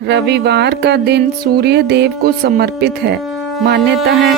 रविवार का दिन सूर्य देव को समर्पित है। मान्यता है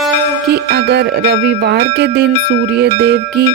कि अगर रविवार के दिन सूर्य देव की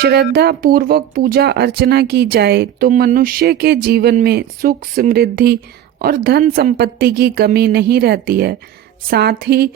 श्रद्धा पूर्वक पूजा अर्चना की जाए तो मनुष्य के जीवन में सुख, समृद्धि और धन संपत्ति की कमी नहीं रहती है। साथ ही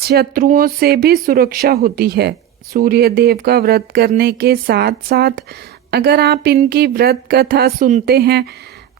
शत्रुओं से भी सुरक्षा होती है। सूर्य देव का व्रत करने के साथ साथ अगर आप इनकी व्रत कथा सुनते हैं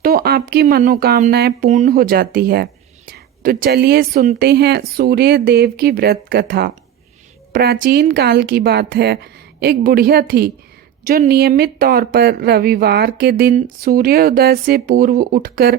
तो आपकी मनोकामनाएं पूर्ण हो जाती है। तो चलिए सुनते हैं सूर्य देव की व्रत कथा। प्राचीन काल की बात है, एक बुढ़िया थी जो नियमित तौर पर रविवार के दिन सूर्योदय से पूर्व उठकर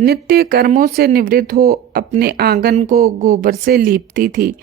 नित्य कर्मों से निवृत्त हो अपने आंगन को गोबर से लीपती थी,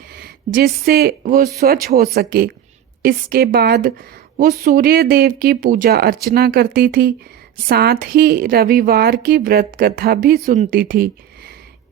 जिससे वो स्वच्छ हो सके। इसके बाद वो सूर्य देव की पूजा अर्चना करती थी, साथ ही रविवार की व्रत कथा भी सुनती थी।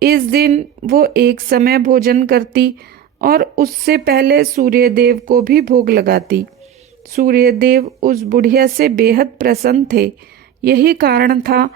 इस दिन वो एक समय भोजन करती और उससे पहले सूर्य देव को भी भोग लगाती। सूर्य देव उस बुढ़िया से बेहद प्रसन्न थे। यही कारण था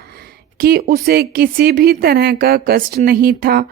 कि उसे किसी भी तरह का कष्ट नहीं था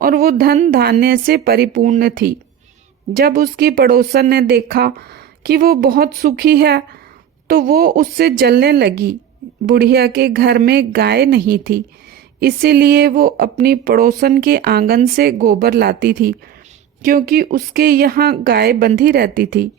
और वो धन धान्य से परिपूर्ण थी। जब उसकी पड़ोसन ने देखा कि वो बहुत सुखी है तो वो उससे जलने लगी। बुढ़िया के घर में गाय नहीं थी, इसीलिए वो अपनी पड़ोसन के आंगन से गोबर लाती थी, क्योंकि उसके यहाँ गाय बंधी रहती थी।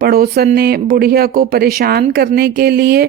पड़ोसन ने बुढ़िया को परेशान करने के लिए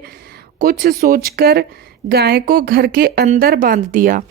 कुछ सोचकर गाय को घर के अंदर बांध दिया।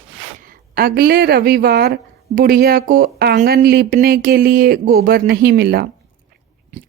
अगले रविवार बुढ़िया को आंगन लीपने के लिए गोबर नहीं मिला।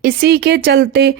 इसी के चलते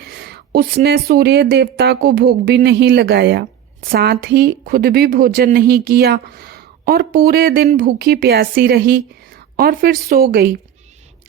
उसने सूर्य देवता को भोग भी नहीं लगाया, साथ ही खुद भी भोजन नहीं किया और पूरे दिन भूखी प्यासी रही और फिर सो गई।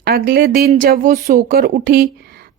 अगले दिन जब वो सोकर उठी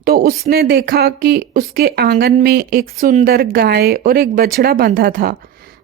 तो उसने देखा कि उसके आंगन में एक सुंदर गाय और एक बछड़ा बंधा था।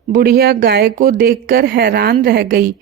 बुढ़िया गाय को देखकर हैरान रह गई।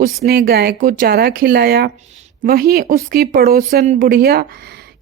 उसने गाय को चारा खिलाया। वहीं उसकी पड़ोसन बुढ़िया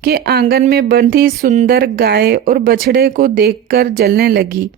के आंगन में बंधी सुंदर गाय और बछड़े को देखकर जलने लगी,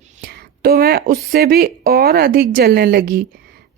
तो वह उससे भी और अधिक जलने लगी।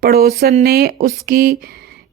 पड़ोसन ने उसकी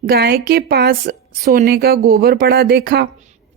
गाय के पास सोने का गोबर पड़ा देखा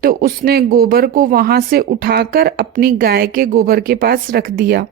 तो उसने गोबर को वहां से उठाकर अपनी गाय के गोबर के पास रख दिया।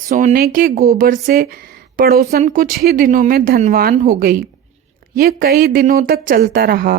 सोने के गोबर से पड़ोसन कुछ ही दिनों में धनवान हो गई। ये कई दिनों तक चलता रहा।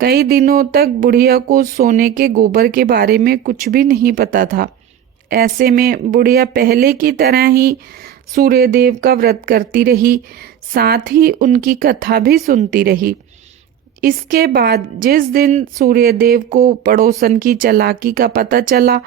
कई दिनों तक बुढ़िया को सोने के गोबर के बारे में कुछ भी नहीं पता था। ऐसे में बुढ़िया पहले की तरह ही सूर्य देव का व्रत करती रही, साथ ही उनकी कथा भी सुनती रही। इसके बाद जिस दिन सूर्य देव को पड़ोसन की चालाकी का पता चला,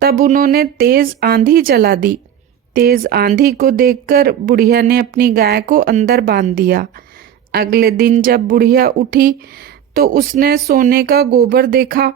तब उन्होंने तेज आंधी चला दी। तेज आंधी को देखकर बुढ़िया ने अपनी गाय को अंदर बांध दिया। अगले दिन जब बुढ़िया उठी तो उसने सोने का गोबर देखा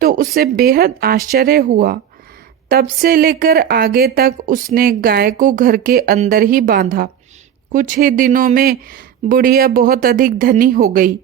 तो उसे बेहद आश्चर्य हुआ। तब से लेकर आगे तक उसने गाय को घर के अंदर ही बांधा। कुछ ही दिनों में बुढ़िया बहुत अधिक धनी हो गई।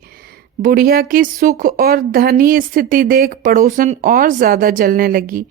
बुढ़िया की सुख और धनी स्थिति देख पड़ोसन और ज्यादा जलने लगी।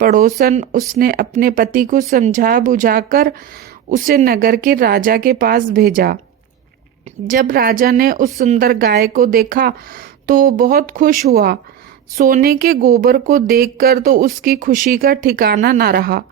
पड़ोसन उसने अपने पति को समझा बुझाकर उसे नगर के राजा के पास भेजा। जब राजा ने उस सुंदर गाय को देखा तो वो बहुत खुश हुआ। सोने के गोबर को देखकर तो उसकी खुशी का ठिकाना ना रहा।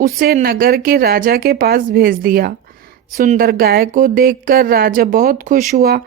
उसे नगर के राजा के पास भेज दिया। सुंदर गाय को देखकर राजा बहुत खुश हुआ।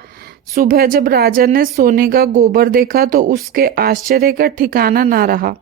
सुबह जब राजा ने सोने का गोबर देखा तो उसके आश्चर्य का ठिकाना ना रहा।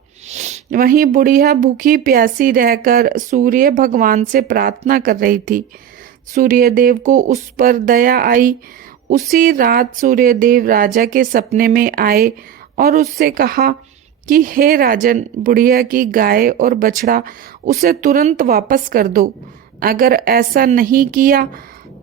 वहीं बुढ़िया भूखी प्यासी रहकर सूर्य भगवान से प्रार्थना कर रही थी। सूर्य देव को उस पर दया आई। उसी रात सूर्य देव राजा के सपने में आए और उससे कहा कि हे राजन, बुढ़िया की गाय और बछड़ा उसे तुरंत वापस कर दो। अगर ऐसा नहीं किया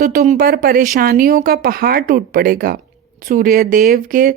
तो तुम पर परेशानियों का पहाड़ टूट पड़ेगा। सूर्य देव के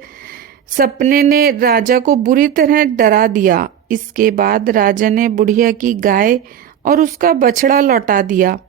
सपने ने राजा को बुरी तरह डरा दिया। इसके बाद राजा ने बुढ़िया की गाय और उसका बछड़ा लौटा दिया।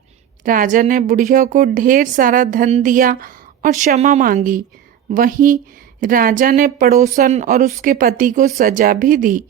राजा ने बुढ़िया को ढेर सारा धन दिया और क्षमा मांगी। वहीं राजा ने पड़ोसन और उसके पति को सजा भी दी।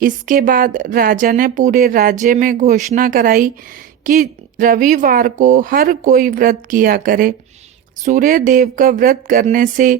इसके बाद राजा ने पूरे राज्य में घोषणा कराई कि रविवार को हर कोई व्रत किया करे। सूर्य देव का व्रत करने से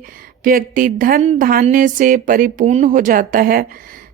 व्यक्ति धन धान्य से परिपूर्ण हो जाता है,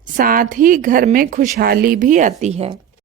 साथ ही घर में खुशहाली भी आती है।